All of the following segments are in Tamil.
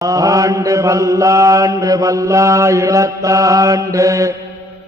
ஆண்டு பல்லாண்டு பல்லாயிரத்தாண்டு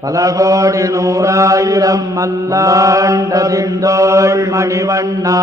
பலகோடி நூறாயிரம் மல்லாண்டதிந்தோள் மணிவண்ணா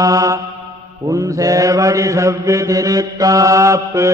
உன் சேவடி செவ்வி திருக்காப்பு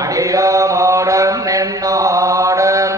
அடியோமோடும் என்னோடும்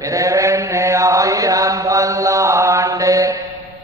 பிறவெண்ணே ஆயிரம் பல்லாண்டு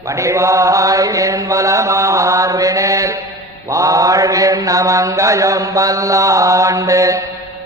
வடிவாய் என் வளமார்வினர் வாழ்வின் நமங்கையும் பல்லாண்டு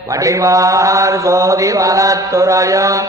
வடிவார் சோதி வளத்துறையும்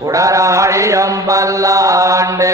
உடராழியும் பல்லாண்டு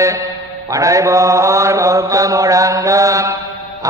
படைபோர் ஒக்க முழங்கும்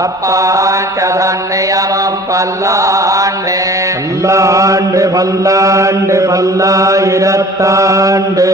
அப்பாற்றதன்னியமும் பல்லாண்டு பல்லாண்டு பல்லாண்டு பல்லாயிரத்தாண்டு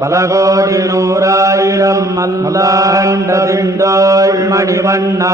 பலகோடி நூறாயிரம் மல்லாண்டதிந்தோள் மணிவண்ணா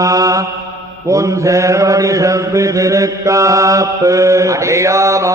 உன் சேவடி செவ்வி திருக்காப்பு அடியோமோ